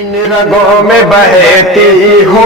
इन रगों में बहती हो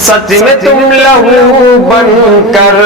सच में तुम लहू बनकर,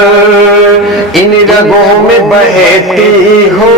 इन रगों में बहती हो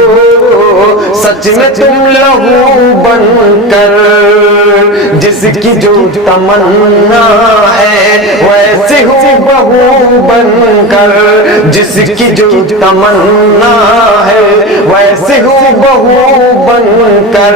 सच में तुम लहू बनकर, जिसकी जो तमन्ना है वैसे हूँ बहू बनकर, जिसकी जो तमन्ना है वैसे हूँ बहू बनकर।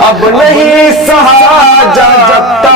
अब नहीं सहा जाता,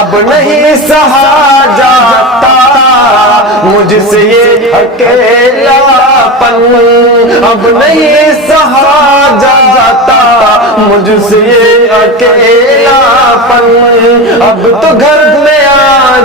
अब नहीं सहा जाता मुझसे ये अकेलापन, अब नहीं सहा जाता मुझसे ये अकेलापन। अब तो घर में आ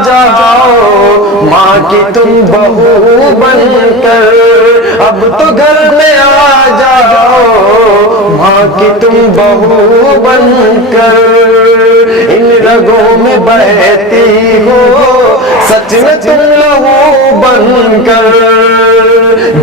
जाओ माँ की तुम बहू बनकर, अब तो घर में आ जाओ माँ की तुम बहू बनकर। इन रगों में बहती हो सच में तुम लहू बनकर,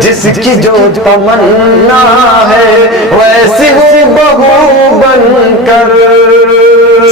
जिसकी जो तमन्ना है वैसी हूँ बहू बनकर।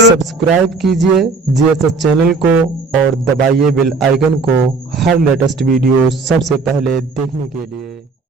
सब्सक्राइब कीजिए जीएसएस चैनल को और दबाइए बेल आइकन को हर लेटेस्ट वीडियो सबसे पहले देखने के लिए।